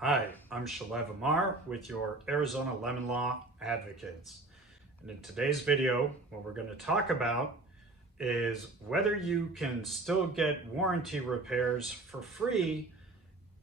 Hi, I'm Shalev Amar with your Arizona Lemon Law Advocates. And in today's video, what we're going to talk about is whether you can still get warranty repairs for free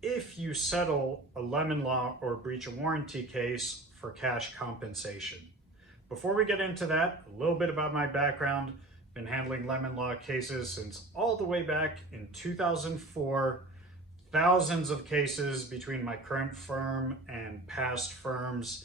if you settle a lemon law or breach of warranty case for cash compensation. Before we get into that, a little bit about my background. Been handling lemon law cases since all the way back in 2004. Thousands of cases between my current firm and past firms,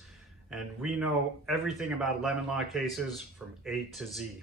and we know everything about lemon law cases from A to Z.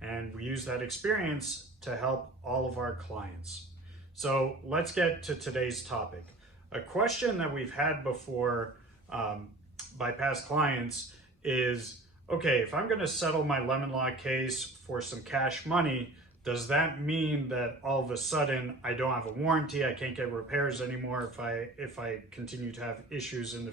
And we use that experience to help all of our clients. So let's get to today's topic. A question that we've had before by past clients is, okay, if I'm going to settle my lemon law case for some cash money, does that mean that all of a sudden I don't have a warranty, I can't get repairs anymore if I continue to have issues in the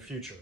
future?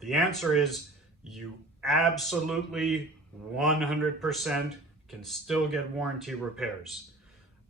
The answer is you absolutely 100% can still get warranty repairs.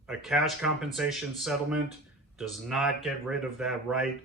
A cash compensation settlement does not get rid of that right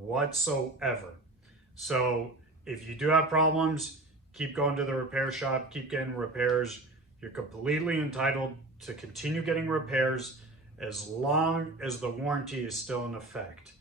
whatsoever. So if you do have problems, keep going to the repair shop, keep getting repairs. You're completely entitled to continue getting repairs as long as the warranty is still in effect.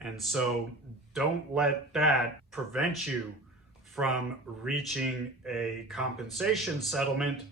And so don't let that prevent you from reaching a compensation settlement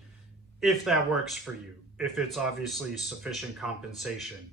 if that works for you, if it's obviously sufficient compensation.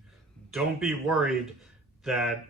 Don't be worried that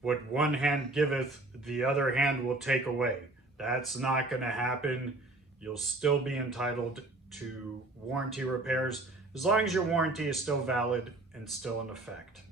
what one hand giveth, the other hand will take away. That's not going to happen. You'll still be entitled to warranty repairs as long as your warranty is still valid and still in effect.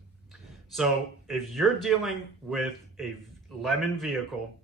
So if you're dealing with a lemon vehicle,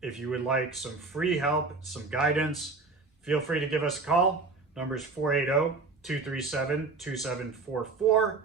if you would like some free help, some guidance, feel free to give us a call. Number is 480-237-2744, or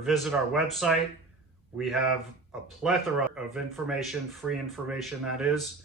visit our website. We have a plethora of information, free information that is.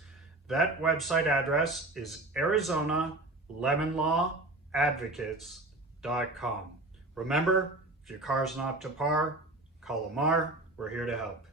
That website address is ArizonaLemonLawAdvocates.com. Remember, if your car's not up to par, call Amar. We're here to help.